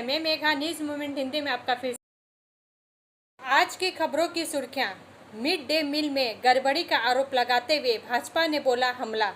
है। मैं Megha, news movement Hindi में आपका फिर आज की खबरों की सुर्खियां। मिड डे मील में गड़बड़ी का आरोप लगाते हुए भाजपा ने बोला हमला।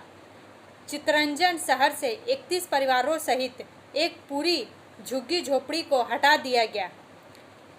चित्तरंजन शहर से 31 परिवारों सहित एक पूरी झुग्गी झोपड़ी को हटा दिया गया।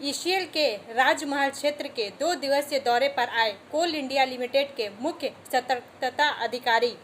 ईसीएल के राजमहल क्षेत्र के 2 दिवसीय दौरे पर आए कोल इंडिया लिमिटेड के मुख्य सतर्कता अधिकारी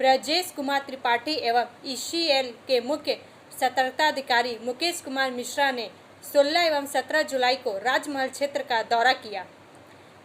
ब्रजेश कुमार त्रिपाठी एवं ईसीएल के मुख्य सतर्कता अधिकारी मुकेश कुमार मिश्रा ने 16 एवं 17 जुलाई को राजमहल क्षेत्र का दौरा किया।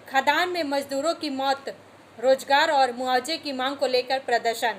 खदान में मजदूरों की मौत, रोजगार और मुआवजे की मांग को लेकर प्रदर्शन।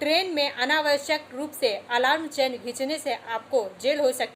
ट्रेन में अनावश्यक रूप से अलार्म चेन खींचने से आपको जेल हो सकती।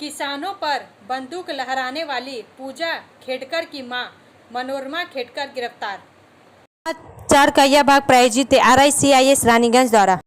किसानों पर बंदूक लहराने वाली पूजा खेडकर की मां मनोरमा खेडकर गिरफ्तार। 4 का यह भाग प्रायोजित है RICIS रानीगंज द्वारा।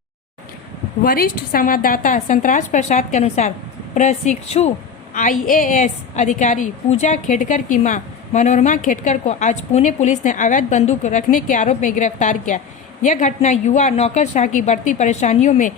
वरिष्ठ संवाददाता संतराज प्रसाद के अनुसार प्रशिक्षु IAS अधिकारी पूजा खेडकर की मां मनोरमा खेडकर को आज पुणे पुलिस ने अवैध बंदूक रखने के आरोप में गिरफ्तार किया। यह घटना युवा नौकरशाह की बढ़ती परेशानियों में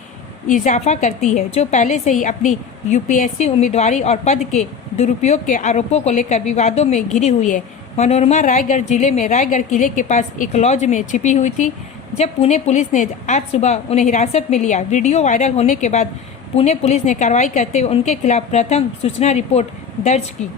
इजाफा करती है, जो पहले से ही अपनी UPSC उम्मीदवारी और पद के दुरुपयोग के आरोपों को लेकर विवादों में घिरी हुई है। मनोरमा रायगढ़ जिले में रायगढ़ किले के पास एक लॉज में छिपी हुई थी, जब पुणे पुलिस ने आज सुबह उन्हें हिरासत में लिया। वीडियो वायरल होने के बाद पुणे पुलिस ने कार्रवाई करते हुए उनके खिलाफ प्रथम सूचना रिपोर्ट दर्ज की।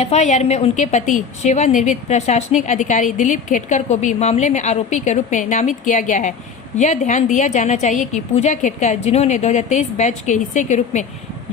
FIR में उनके पति सेवानिवृत्त प्रशासनिक अधिकारी दिलीप खेडकर को भी मामले में आरोपी के रूप में नामित किया गया है। यह ध्यान दिया जाना चाहिए कि पूजा खेडकर, जिन्होंने 2023 बैच के हिस्से के रूप में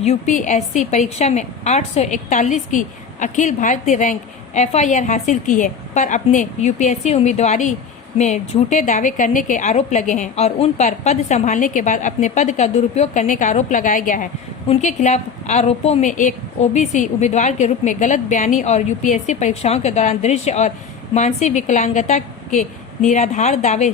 UPSC परीक्षा में 841 की अखिल भारतीय रैंक FIR हासिल की है, पर अपने UPSC उम्मीदवारी में झूठे दावे करने के आरोप लगे हैं और उन पर पद संभालने के बाद अपने पद का दुरुपयोग करने का आरोप लगाया गया है। उनके खिलाफ आरोपों में एक OBC उम्मीदवार के रूप में गलत बयानी और UPSC परीक्षाओं के दौरान दृश्य और मानसिक विकलांगता के निराधार दावे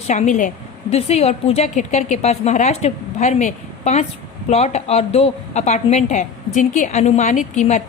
शामिल है। दूसरी ओर पूजा खेडकर के पास महाराष्ट्र भर में 5 प्लॉट और 2 अपार्टमेंट है, जिनकी अनुमानित कीमत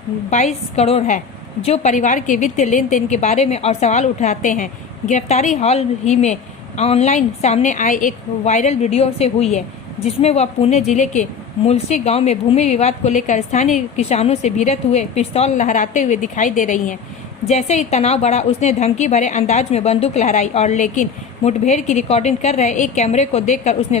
22 करोड़ है, जो परिवार के वित्तीय लेन देन के बारे में और सवाल उठाते हैं। गिरफ्तारी हाल ही में ऑनलाइन सामने आए एक वायरल वीडियो से हुई है, जिसमें वह पुणे जिले के मुलसी गांव में भूमि विवाद को लेकर स्थानीय किसानों से भिड़ते हुए पिस्तौल लहराते हुए दिखाई दे रही हैं। जैसे ही तनाव बढ़ा, उसने धमकी भरे अंदाज में बंदूक लहराई और लेकिन मुठभेड़ की रिकॉर्डिंग कर रहे एक कैमरे को देखकर उसने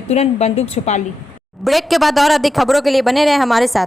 तुरंत बंदूक छुपा ली। ब्रेक के बाद और अधिक खबरों के लिए बने रहे हमारे साथ।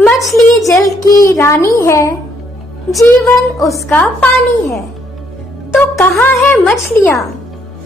मछली जल की रानी है, जीवन उसका पानी है, तो कहाँ है मछलियाँ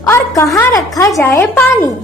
और कहाँ रखा जाए पानी?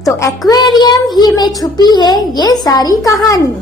तो एक्वेरियम ही में छुपी है ये सारी कहानी।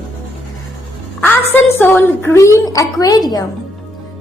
आसनसोल ग्रीन एक्वेरियम,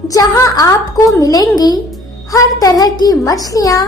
जहाँ आपको मिलेंगी हर तरह की मछलियाँ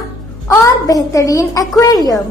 और बेहतरीन एक्वेरियम।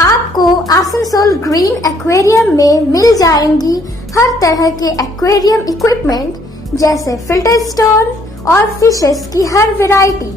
आपको आसनसोल ग्रीन एक्वेरियम में मिल जाएंगी हर तरह के एक्वेरियम इक्विपमेंट, जैसे फिल्टर स्टोन और फिशेस की हर वैरायटी।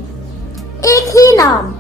एक ही नाम,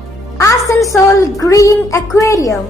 आसनसोल ग्रीन एक्वेरियम।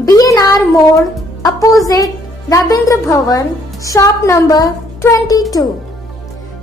BNR मोड़, opposite Rabindra Bhavan, shop number 22।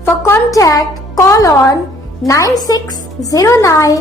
For contact call on 9609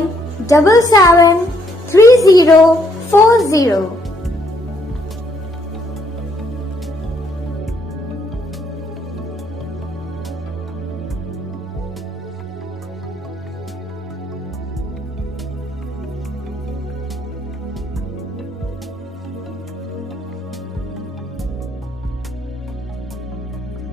77 3040।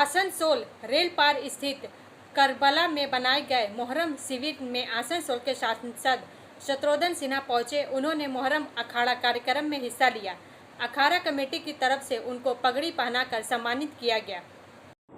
Asansol rail पार स्थित करबला में बनाए गए मोहर्रम शिविर में आसनसोल के सांसद शत्रुघ्न सिन्हा पहुंचे। उन्होंने मोहर्रम अखाड़ा कार्यक्रम में हिस्सा लिया। अखाड़ा कमेटी की तरफ से उनको पगड़ी पहनाकर सम्मानित किया गया।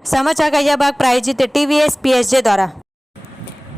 समाचार का यह भाग प्रायोजित है TVS PSG द्वारा।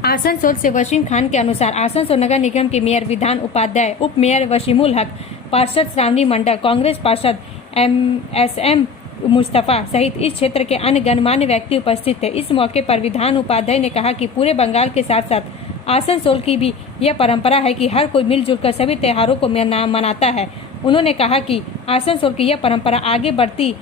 आसनसोल से वसीम खान के अनुसार आसनसोल नगर निगम के मेयर विधान उपाध्याय, उप मेयर वसीमुल हक, पार्षद श्रावणी मंडल, कांग्रेस पार्षद एम मुस्तफा सहित इस क्षेत्र के अन्य गणमान्य व्यक्ति उपस्थित थे। इस मौके पर विधान उपाध्याय ने कहा कि पूरे बंगाल के साथ साथ आसनसोल की भी यह परंपरा है कि हर कोई मिलजुल कर सभी त्योहारों को मनाता है। उन्होंने कहा कि आसनसोल की यह परंपरा आगे बढ़ती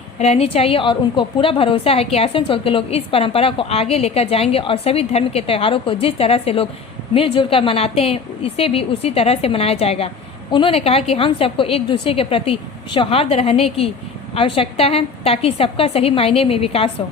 रहनी चाहिए और उनको पूरा भरोसा है कि आसनसोल के लोग इस परंपरा को आगे लेकर जाएंगे और सभी धर्म के त्योहारों को जिस तरह से लोग मिलजुल कर मनाते हैं इसे भी उसी तरह से मनाया जाएगा। उन्होंने कहा कि हम सबको एक दूसरे के प्रति सौहार्द रहने की आवश्यकता है ताकि सबका सही मायने में विकास हो।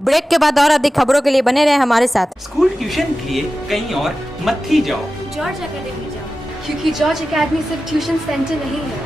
ब्रेक के बाद और अधिक खबरों के लिए बने रहे हमारे साथ। स्कूल ट्यूशन के लिए कहीं और मत ही जाओ, जॉर्ज एकेडमी जाओ, क्योंकि जॉर्ज एकेडमी सिर्फ ट्यूशन सेंटर नहीं है।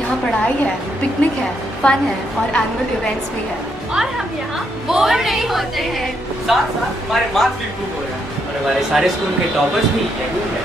यहाँ पढ़ाई है, पिकनिक है, फन है और एनुअल इवेंट्स भी है। और हम यहाँ बोर नहीं होते हैं। साथ साथ हमारे मार्क्स भी इम्प्रूव हो रहे हैं और हमारे सारे स्कूल के टॉपर्स भी यही है।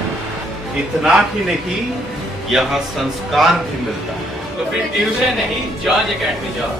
इतना ही नहीं, यहाँ संस्कार भी मिलता है। तो फिर ट्यूशन नहीं, जॉर्ज एकेडमी जाओ।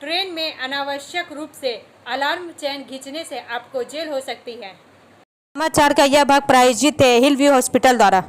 ट्रेन में अनावश्यक रूप से अलार्म चेन खींचने से आपको जेल हो सकती है। समाचार का यह भाग प्रायोजित है हिल व्यू हॉस्पिटल द्वारा।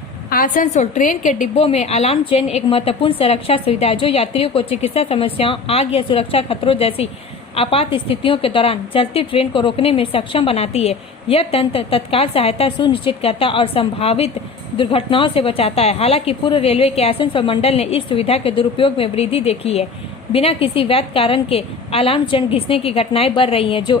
आसनसोल ट्रेन के डिब्बों में अलार्म चेन एक महत्वपूर्ण सुरक्षा सुविधा है जो यात्रियों को चिकित्सा समस्याओं, आग या सुरक्षा खतरों जैसी आपात स्थितियों के दौरान चलती ट्रेन को रोकने में सक्षम बनाती है। यह तंत्र तत्काल सहायता सुनिश्चित करता और संभावित दुर्घटनाओं से बचाता है। हालांकि पूर्व रेलवे के आसनसोल मंडल ने इस सुविधा के दुरुपयोग में वृद्धि देखी है। बिना किसी वैध कारण के अलार्म चेन घिसने की घटनाएं बढ़ रही हैं जो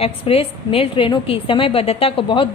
एक्सप्रेस मेल ट्रेनों की समयबद्धता को बहुत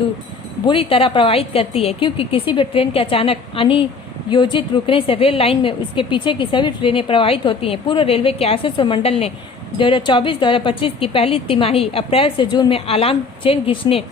बुरी तरह प्रभावित करती है, क्योंकि किसी भी ट्रेन के अचानक अनियोजित रुकने से रेल लाइन में उसके पीछे की सभी ट्रेनें प्रभावित होती हैं। पूर्व रेलवे के आसनसोल मंडल ने 2024-2025 की पहली तिमाही अप्रैल से जून में अलार्म चेन घिसने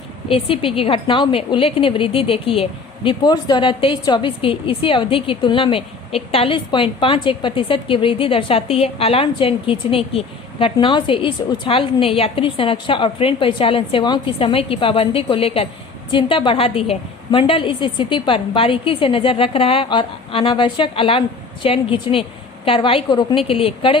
एसीपी की घटनाओं में उल्लेखनीय वृद्धि देखी है। रिपोर्ट्स द्वारा 23-24 की इसी अवधि की तुलना में 41.51% की वृद्धि दर्शाती है। अलार्म चेन खींचने की घटनाओं से इस उछाल ने यात्री संरक्षा और ट्रेन परिचालन सेवाओं की समय की पाबंदी को लेकर चिंता बढ़ा दी है। मंडल इस स्थिति पर बारीकी से नजर रख रहा है और अनावश्यक अलार्म चेन खींचने कार्रवाई को रोकने के लिए कड़े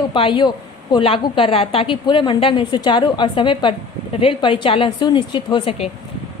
उपायों को लागू कर रहा है ताकि पूरे मंडल में सुचारू और समय पर रेल परिचालन सुनिश्चित हो सके।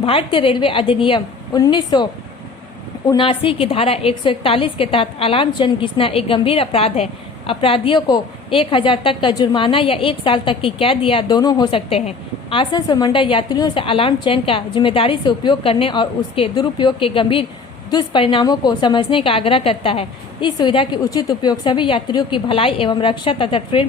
भारतीय रेलवे अधिनियम 1979 की धारा 141 के तहत अलार्म चेन घिसना एक गंभीर अपराध है। अपराधियों को 1000 तक का जुर्माना या 1 साल तक की कैद या दोनों हो सकते हैं। आसनसोल मंडल यात्रियों से अलार्म चेन का जिम्मेदारी से उपयोग करने और उसके दुरुपयोग के गंभीर दुष्परिणामों को समझने का आग्रह करता है। इस सुविधा की उचित उपयोग सभी यात्रियों की भलाई एवं रक्षा तथा ट्रेन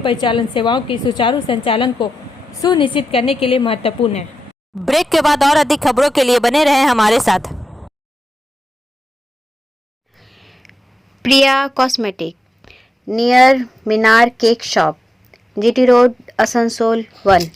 परिचालन सेवाओं की सुचारू संचालन को सुनिश्चित करने के लिए महत्वपूर्ण है। ब्रेक के बाद और अधिक खबरों के लिए बने रहे हमारे साथ। Priya cosmetic near Minar cake shop, GT road, Asansol 1।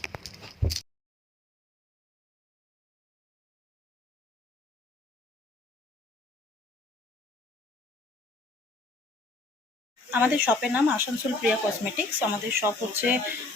আমাদের শপের নাম আসানসোল প্রিয়া কসমেটিক্স। আমাদের শপ হচ্ছে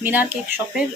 মিনার কেক শপের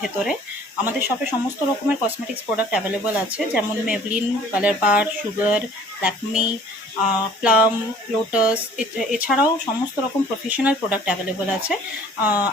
ভেতরে। আমাদের শপে সমস্ত রকমের কসমেটিক্স প্রোডাক্ট অ্যাভেলেবল আছে, যেমন মেবলিন, কালার বার, সুগার, ল্যাকমি, প্লাম, লোটাস, এছাড়াও সমস্ত রকম প্রফেশনাল প্রোডাক্ট অ্যাভেলেবল আছে।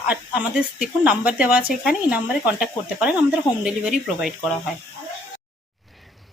আর আমাদের দেখুন নাম্বার দেওয়া আছে এখানে, এই নাম্বারে কন্ট্যাক্ট করতে পারেন। আমাদের হোম ডেলিভারি প্রোভাইড করা হয়।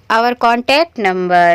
Our contact number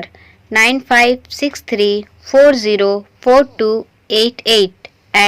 9563404288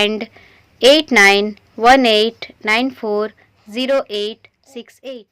and 8918940868।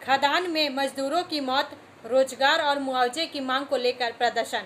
खदान में मजदूरों की मौत, रोजगार और मुआवजे की मांग को लेकर प्रदर्शन।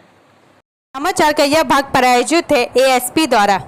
समाचार का यह भाग प्रायोजित है एएसपी द्वारा।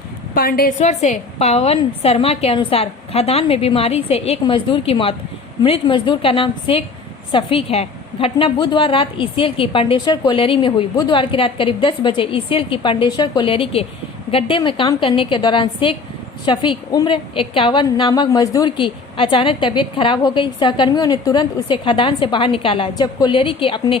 पांडेश्वर से पावन शर्मा के अनुसार खदान में बीमारी से एक मजदूर की मौत। मृत मजदूर का नाम शेख शफीक है। घटना बुधवार रात ईसीएल की पांडेश्वर कोलेरी में हुई। बुधवार की रात करीब 10 बजे ईसीएल की पांडेश्वर कोलेरी के गड्ढे में काम करने के दौरान शेख शफीक उम्र 51 नामक मजदूर की अचानक तबीयत खराब हो गई। सहकर्मियों ने तुरंत उसे खदान से बाहर निकाला। जब कोलियरी के अपने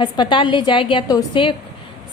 अस्पताल ले जाया गया तो उसे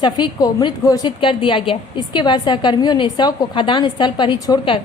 शफीक को मृत घोषित कर दिया गया। इसके बाद सहकर्मियों ने शव को खदान स्थल पर ही छोड़कर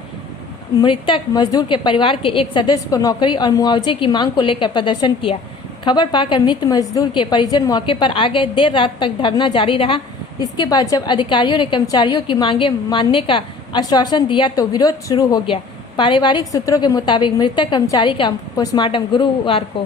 मृतक मजदूर के परिवार के एक सदस्य को नौकरी और मुआवजे की मांग को लेकर प्रदर्शन किया। खबर पाकर मृत मजदूर के परिजन मौके पर आ गए। देर रात तक धरना जारी रहा। इसके बाद जब अधिकारियों ने कर्मचारियों की मांगे मानने का आश्वासन दिया तो विरोध शुरू हो गया। पारिवारिक सूत्रों के मुताबिक मृतक कर्मचारी का पोस्टमार्टम गुरुवार को।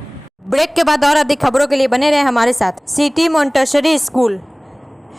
ब्रेक के बाद और अधिक खबरों के लिए बने रहे हमारे साथ। City Montessori school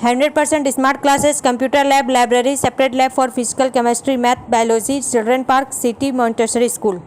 100% smart classes, computer lab, library, separate lab for physical, chemistry, math, biology, children park, city Montessori school.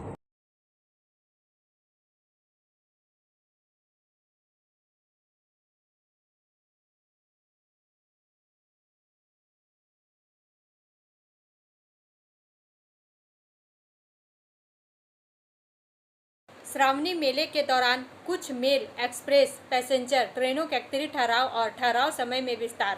Shravani मेले के दौरान कुछ मेल एक्सप्रेस पैसेंजर ट्रेनों के अतिरिक्त ठहराव और ठहराव समय में विस्तार।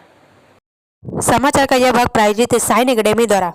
समाचार का यह भाग प्रायोजित है साइन एकेडमी द्वारा।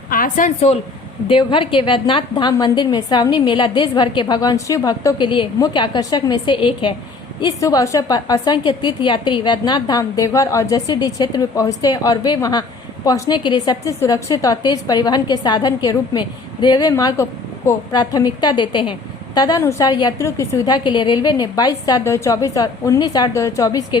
आसनसोल देवघर के वैद्यनाथ धाम मंदिर में श्रावणी मेला देश भर के भगवान शिव भक्तों के लिए मुख्य आकर्षक में से एक है। इस शुभ अवसर पर असंख्य तीर्थ यात्री वैद्यनाथ धाम, देवघर और जसीडीह क्षेत्र में पहुंचते हैं और वे वहां पहुंचने के लिए सबसे सुरक्षित और तेज परिवहन के साधन के रूप में रेलवे मार्ग को प्राथमिकता देते हैं। तदनुसार यात्रियों की सुविधा के लिए रेलवे ने 22/7/2024 और 19/8/2024 के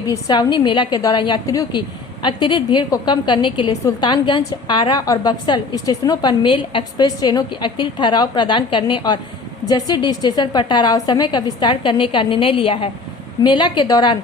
बीच श्रावणी मेला के दौरान यात्रियों की अतिरिक्त भीड़ को कम करने के लिए सुल्तानगंज, आरा और बक्सर स्टेशनों पर मेल एक्सप्रेस ट्रेनों की अतिरिक्त ठहराव प्रदान करने और जसीडीह स्टेशन पर ठहराव समय का विस्तार करने का निर्णय लिया है। मेला के दौरान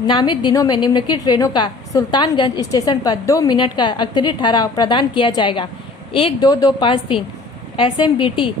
नामित दिनों में निम्नलिखित ट्रेनों का सुल्तानगंज स्टेशन पर 2 मिनट का अतिरिक्त ठहराव प्रदान किया जाएगा। 1-2-2-5-3 SMBT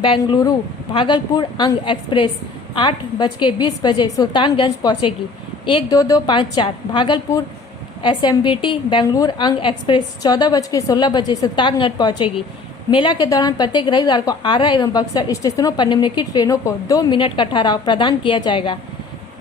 बेंगलुरु भागलपुर अंग एक्सप्रेस 8:20 बजे सुल्तानगंज पहुंचेगी। 1-2-2-5-4 भागलपुर SMBT बेंगलुरु अंग एक्सप्रेस 14:16 बजे सुल्तानगंज पहुंचेगी। मेला के दौरान प्रत्येक रविवार को आरा एवं बक्सर स्टेशनों पर निम्नलिखित ट्रेनों को 2 मिनट का ठहराव प्रदान किया जाएगा।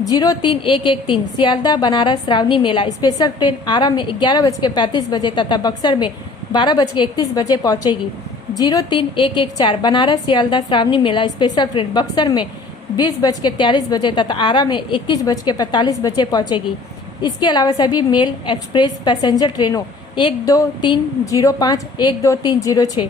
03113 सियालदह बनारस श्रावणी मेला स्पेशल ट्रेन आरा में 11:35 बजे तथा बक्सर में 12:31 बजे पहुंचेगी। 03114 बनारस सियालदह श्रावणी मेला स्पेशल ट्रेन बक्सर में 20:43 बजे तथा आरा में 21:45 बजे पहुंचेगी। इसके अलावा सभी मेल एक्सप्रेस पैसेंजर ट्रेनों 12305, 12306,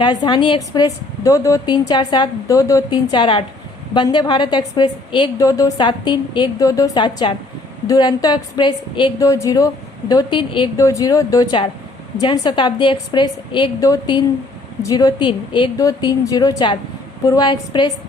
Rajdhani express 22347, 22348, Vande Bharat express 12273, 12274, Duronto express 12023, 12024, Janshatabdi express 12303, 12304, Purva express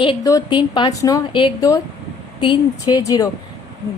12359, 12360,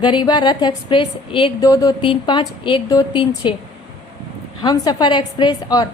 गरीबा रथ एक्सप्रेस 12235, 12336, हमसफर एक्सप्रेस और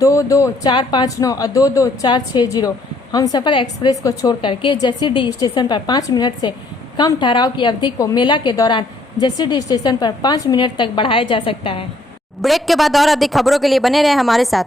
22459 और 22460 हमसफर एक्सप्रेस को छोड़कर के जसीडीह स्टेशन पर 5 मिनट से कम ठहराव की अवधि को मेला के दौरान जसीडीह स्टेशन पर 5 मिनट तक बढ़ाया जा सकता है। ब्रेक के बाद और अधिक खबरों के लिए बने रहे हमारे साथ।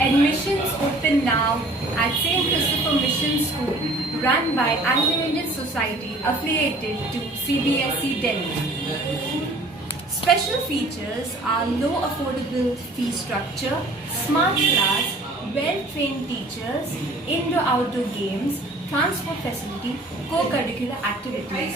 Admissions open now at St. Christopher Mission School, run by Anglo-Indian Society affiliated to CBSE Delhi. Special features are low affordable fee structure, smart class, well-trained teachers, indoor-outdoor games, transport facility, co-curricular activities,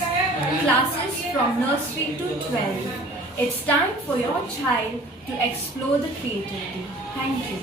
classes from nursery to 12. It's time for your child to explore the creativity. Thank you.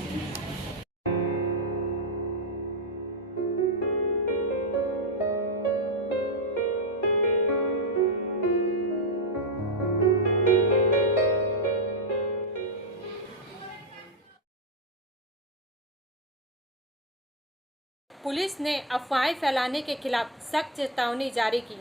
Police ने अफवाहें फैलाने के खिलाफ सख्त चेतावनी जारी की।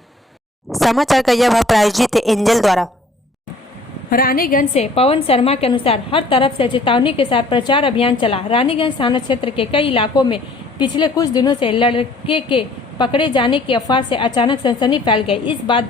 समाचार का यह भाग प्रायोजित है एंजल द्वारा। रानीगंज से पवन शर्मा के अनुसार हर तरफ से चेतावनी के साथ प्रचार अभियान चला। रानीगंज थाना क्षेत्र के कई इलाकों में पिछले कुछ दिनों से लड़के के पकड़े जाने की अफवाह से अचानक सनसनी फैल गई। इस बात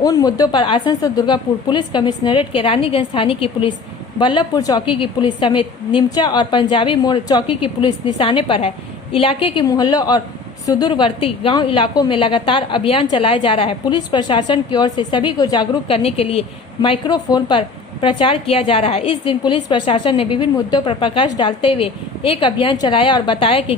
उन मुद्दों पर आसनसोल दुर्गापुर पुलिस कमिश्नरेट के रानीगंज थाने की पुलिस, बल्लभपुर चौकी की पुलिस समेत निमचा और पंजाबी मोड़ चौकी की पुलिस निशाने पर है। इलाके के मोहल्लों और सुदूरवर्ती गांव इलाकों में लगातार अभियान चलाया जा रहा है। पुलिस प्रशासन की ओर से सभी को जागरूक करने के लिए माइक्रोफोन पर प्रचार किया जा रहा है। इस दिन पुलिस प्रशासन ने विभिन्न मुद्दों पर प्रकाश डालते हुए एक अभियान चलाया और बताया कि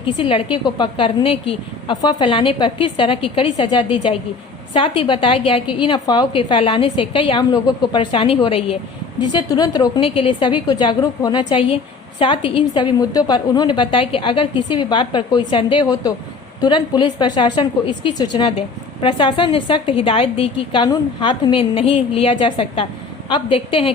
किसी लड़के को पकड़ने की अफवाह फैलाने पर किस तरह की कड़ी सजा दी जाएगी। साथ ही बताया गया कि इन अफवाहों के फैलाने से कई आम लोगों को परेशानी हो रही है, जिसे तुरंत रोकने के लिए सभी को जागरूक होना चाहिए। साथ ही इन सभी मुद्दों पर उन्होंने बताया कि अगर किसी भी बात पर कोई संदेह हो तो तुरंत पुलिस प्रशासन को इसकी सूचना दें। प्रशासन ने सख्त हिदायत दी कि कानून हाथ में नहीं लिया जा सकता। अब देखते हैं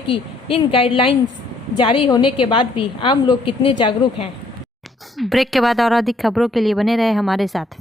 कि इन गाइडलाइंस जारी होने के बाद भी आम लोग कितने जागरूक हैं। ब्रेक के बाद और अधिक खबरों के लिए बने रहे हमारे साथ।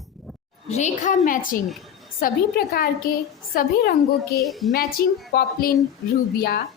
रेखा मैचिंग, सभी प्रकार के सभी रंगों के मैचिंग पॉपलिन, रूबिया,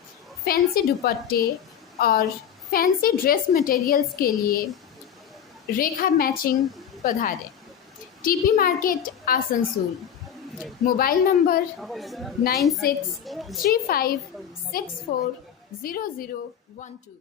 फैंसी दुपट्टे और फैंसी ड्रेस मटेरियल्स के लिए रेखा मैचिंग पधारें। TP market Asansol. Mobile number 9635640012।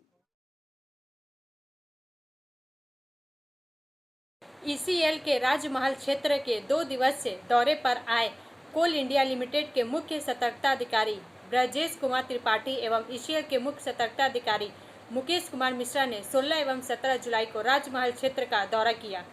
ECL के राजमहल क्षेत्र के 2 दिवसीय दौरे पर आए कोल इंडिया लिमिटेड के मुख्य सतर्कता अधिकारी ब्रजेश कुमार त्रिपाठी एवं ECL के मुख्य सतर्कता अधिकारी मुकेश कुमार मिश्रा ने 16 एवं 17 जुलाई को राजमहल क्षेत्र का दौरा किया।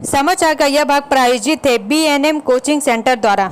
समाचार का यह भाग प्रायोजित है BNM कोचिंग सेंटर द्वारा।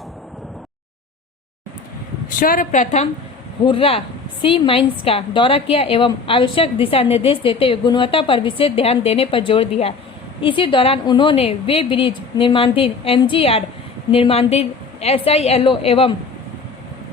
सर्वप्रथम हुर्रा सी माइंस का दौरा किया एवं आवश्यक दिशा निर्देश देते हुए गुणवत्ता पर विशेष ध्यान देने पर जोर दिया। इसी दौरान उन्होंने वे ब्रिज निर्माणाधीन MGR निर्माणाधीन SILO एवं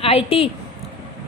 IT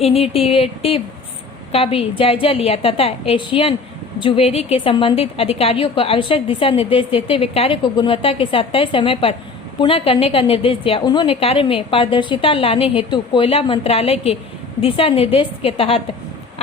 इनिशिएटिव्स का भी जायजा लिया तथा एशियन जुवेरी के संबंधित अधिकारियों को आवश्यक दिशा निर्देश देते हुए कार्य को गुणवत्ता के साथ तय समय पर पूर्ण करने का निर्देश दिया। उन्होंने कार्य में पारदर्शिता लाने हेतु कोयला मंत्रालय के दिशा निर्देश के तहत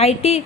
IT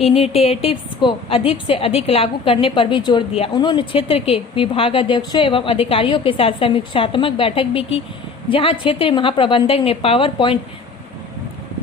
इनिशिएटिव्स को अधिक से अधिक लागू करने पर भी जोर दिया। उन्होंने क्षेत्र के विभागाध्यक्षों एवं अधिकारियों के साथ समीक्षात्मक बैठक भी की, जहां क्षेत्रीय महाप्रबंधक ने पावर पॉइंट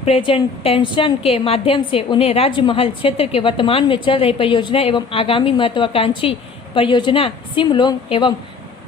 प्रेजेंटेशन के माध्यम से उन्हें राजमहल क्षेत्र के वर्तमान में चल रही परियोजना एवं आगामी महत्वाकांक्षी परियोजना सिमलोंग एवं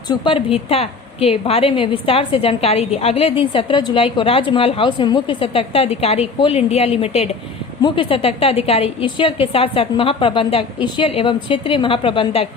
चुपर भीथा के बारे में विस्तार से जानकारी दी। अगले दिन 17 जुलाई को राजमहल हाउस में मुख्य सतर्कता अधिकारी कोल इंडिया लिमिटेड, मुख्य सतर्कता अधिकारी ECL के साथ साथ महाप्रबंधक ECL एवं क्षेत्रीय महाप्रबंधक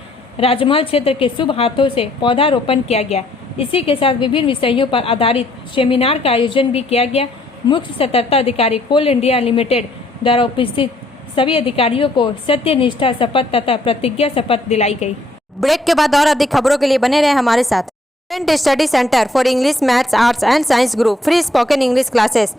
राजमहल क्षेत्र के शुभ हाथों से पौधारोपण किया गया। इसी के साथ विभिन्न विषयों पर आधारित सेमिनार का आयोजन भी किया गया। मुख्य सतर्कता अधिकारी कोल इंडिया लिमिटेड द्वारा उपस्थित सभी अधिकारियों को सत्यनिष्ठा शपथ तथा प्रतिज्ञा शपथ दिलाई गई। ब्रेक के बाद और अधिक खबरों के लिए बने रहे हमारे साथ। Study centre for English, maths, arts and science group, free spoken English classes,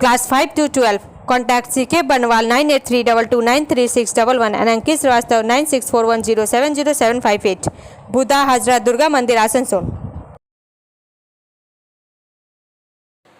class 5 to 12। Contact CK बनवाल 9832293611 एंड अंकित श्रीवास्तव 9641070758। बुधा हाजरा दुर्गा मंदिर आसनसोल।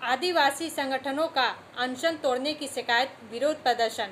आदिवासी संगठनों का अनशन तोड़ने की शिकायत, विरोध प्रदर्शन।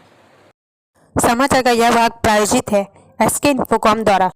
समाचार का यह भाग प्रायोजित है SK इन्फोकॉम द्वारा।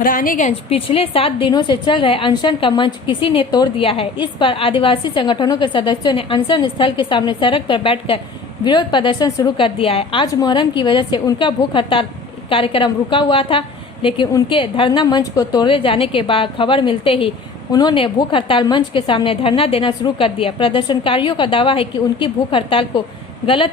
रानीगंज पिछले 7 दिनों से चल रहे अनशन का मंच किसी ने तोड़ दिया है। इस पर आदिवासी संगठनों के सदस्यों ने अनशन स्थल के सामने सड़क पर बैठकर विरोध प्रदर्शन शुरू कर दिया है। आज मुहर्रम की वजह से उनका भूख हड़ताल कार्यक्रम रुका हुआ था, लेकिन उनके धरना मंच को तोड़े जाने के बाद खबर मिलते ही उन्होंने भूख हड़ताल मंच के सामने धरना देना शुरू कर दिया। प्रदर्शनकारियों का दावा है कि उनकी भूख हड़ताल को गलत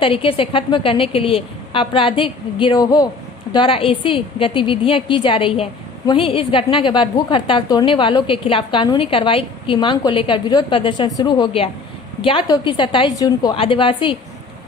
तरीके से खत्म करने के लिए आपराधिक गिरोहों द्वारा ऐसी गतिविधियां की जा रही है। वहीं इस घटना के बाद भूख हड़ताल तोड़ने वालों के खिलाफ कानूनी कार्रवाई की मांग को लेकर विरोध प्रदर्शन शुरू हो गया। ज्ञात हो कि 27 जून को आदिवासी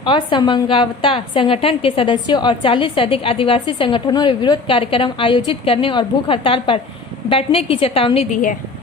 और समन्वयता संगठन के सदस्यों और 40 से अधिक आदिवासी संगठनों ने विरोध कार्यक्रम आयोजित करने और भूख हड़ताल पर बैठने की चेतावनी दी है।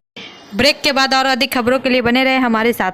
ब्रेक के बाद और अधिक खबरों के लिए बने रहे हमारे साथ।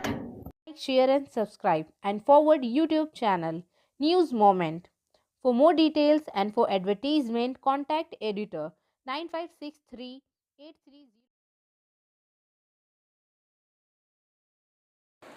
Share and subscribe and forward YouTube channel News Moment. For more details and for advertisement, contact editor 956383.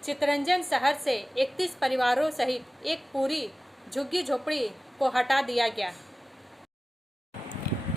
Chitranjan शहर से 31 परिवारों सहित एक पूरी झुग्गी झोपड़ी को हटा दिया गया।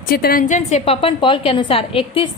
चितरंजन से पपन पॉल के अनुसार 31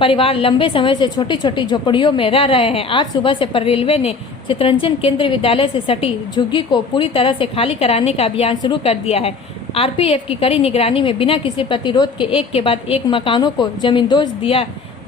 परिवार लंबे समय से छोटी छोटी झोपड़ियों में रह रहे हैं। आज सुबह से रेलवे ने चितरंजन केंद्रीय विद्यालय से सटी झुग्गी को पूरी तरह से खाली कराने का अभियान शुरू कर दिया है। RPF की कड़ी निगरानी में बिना किसी प्रतिरोध के एक बाद एक मकानों को जमींदोज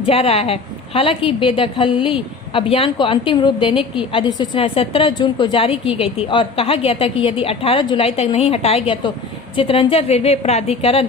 जा रहा है। हालांकि बेदखली अभियान को अंतिम रूप देने की अधिसूचना 17 जून को जारी की गई थी और कहा गया था कि यदि 18 जुलाई तक नहीं हटाया गया तो चितरंजन रेलवे प्राधिकरण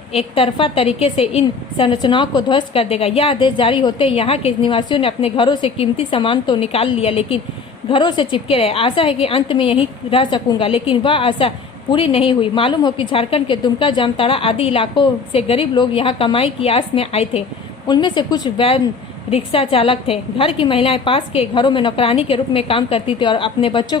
एक तरफा तरीके से इन संरचनाओं को ध्वस्त कर देगा। यह आदेश जारी होते ही यहाँ के निवासियों ने अपने घरों से कीमती सामान तो निकाल लिया, लेकिन घरों से चिपके रहे। आशा है कि अंत में यहीं रह सकूंगा, लेकिन वह आशा पूरी नहीं हुई। मालूम हो कि झारखंड के दुमका, जामताड़ा आदि इलाकों से गरीब लोग यहाँ कमाई की आस में आए थे। उनमें से कुछ वैन रिक्शा चालक थे। घर की महिलाएं पास के घरों में नौकरानी के रूप में काम करती थी और अपने बच्चों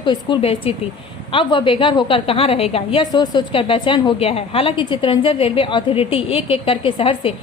को स्कूल भेजती थी। अब वह बेघर होकर कहाँ रहेगा, यह सोच सोचकर बेचैन हो गया है। हालांकि चितरंजन रेलवे अथॉरिटी एक एक करके शहर से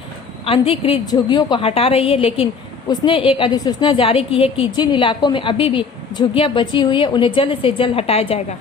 अनधिकृत झुग्गियों को हटा रही है, लेकिन उसने एक अधिसूचना जारी की है कि जिन इलाकों में अभी भी झुग्गियां बची हुई है उन्हें जल्द से जल्द हटाया जाएगा।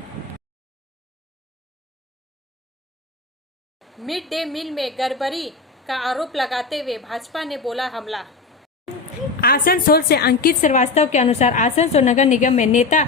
मिड डे मील में गड़बड़ी का आरोप लगाते हुए भाजपा ने बोला हमला। आसनसोल से अंकित श्रीवास्तव के अनुसार आसनसोल नगर निगम में नेता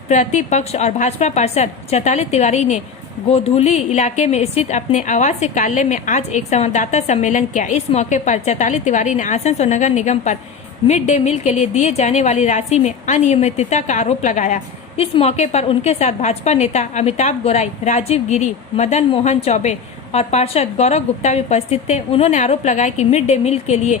प्रतिपक्ष और भाजपा पार्षद चैताली तिवारी ने गोधुली इलाके में स्थित अपने आवासीय कार्यालय में आज एक संवाददाता सम्मेलन किया। इस मौके पर चैताली तिवारी ने आसनसोल नगर निगम पर मिड डे मील के लिए दिए जाने वाली राशि में अनियमितता का आरोप लगाया। इस मौके पर उनके साथ भाजपा नेता अमिताभ गोराई, राजीव गिरी, मदन मोहन चौबे और पार्षद गौरव गुप्ता भी उपस्थित थे। उन्होंने आरोप लगाया कि मिड डे मील के लिए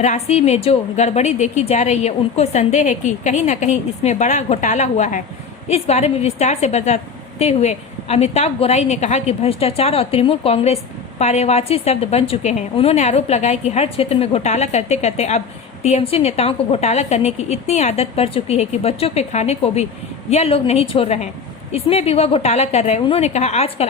राशि में जो गड़बड़ी देखी जा रही है, उनको संदेह है कि कहीं न कहीं इसमें बड़ा घोटाला हुआ है। इस बारे में विस्तार से बताते हुए अमिताभ गोराई ने कहा कि भ्रष्टाचार और तृणमूल कांग्रेस पर्यायवाची शब्द बन चुके हैं। उन्होंने आरोप लगाया कि हर क्षेत्र में घोटाला करते करते अब टीएमसी नेताओं को घोटाला करने की इतनी आदत पड़ चुकी है कि बच्चों के खाने को भी यह लोग नहीं छोड़ रहे हैं, इसमें भी वह घोटाला कर रहे हैं। उन्होंने कहा आजकल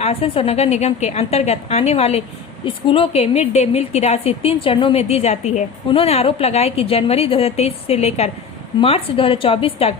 आसनसोल नगर निगम के अंतर्गत आने वाले स्कूलों के मिड डे मील की राशि 3 चरणों में दी जाती है। उन्होंने आरोप लगाया कि जनवरी 2023 से लेकर मार्च 2024 तक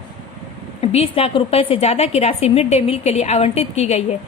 20 लाख रुपए से ज्यादा की राशि मिड डे मील के लिए आवंटित की गई है।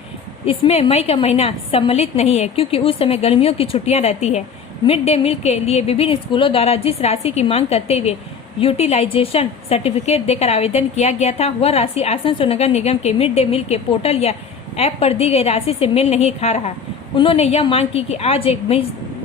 इसमें मई का महीना सम्मिलित नहीं है क्योंकि उस समय गर्मियों की छुट्टियां रहती है। मिड डे मील के लिए विभिन्न स्कूलों द्वारा जिस राशि की मांग करते हुए यूटिलाइजेशन सर्टिफिकेट देकर आवेदन किया गया था, वह राशि आसनसोल नगर निगम के मिड डे मील के पोर्टल या ऐप पर दी गई राशि से मेल नहीं खा रहा। उन्होंने यह मांग की कि आज एक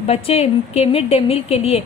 बच्चे के मिड डे मील के लिए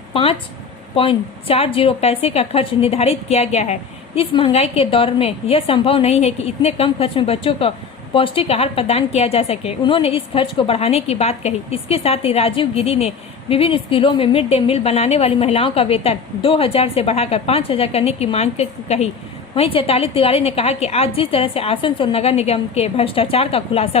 5.40 पैसे का खर्च निर्धारित किया गया है। इस महंगाई के दौर में यह संभव नहीं है कि इतने कम खर्च में बच्चों को पौष्टिक आहार प्रदान किया जा सके। उन्होंने इस खर्च को बढ़ाने की बात कही। इसके साथ ही राजीव गिरी ने विभिन्न स्कूलों में मिड डे मील बनाने वाली महिलाओं का वेतन 2000 से बढ़ाकर 5000 करने की मांग कही। वहीं चैताली तिवारी ने कहा कि आज जिस तरह से आसनसोल नगर निगम के भ्रष्टाचार का खुलासा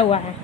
हुआ है।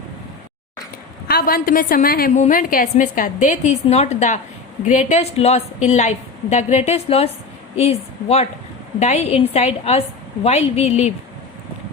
अब अंत में समय है मूवमेंट के एसएमएस का। Death is not the greatest loss in life, the greatest loss is what die inside us while we live.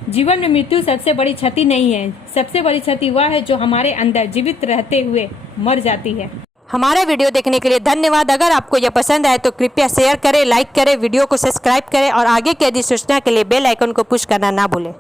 जीवन में मृत्यु सबसे बड़ी क्षति नहीं है, सबसे बड़ी क्षति वह है जो हमारे अंदर जीवित रहते हुए मर जाती है। हमारे वीडियो देखने के लिए धन्यवाद। अगर आपको यह पसंद आए तो कृपया शेयर करें, लाइक करें, वीडियो को सब्सक्राइब करें और आगे की अधिसूचना के लिए बेल आइकन को पुश करना ना भूलें।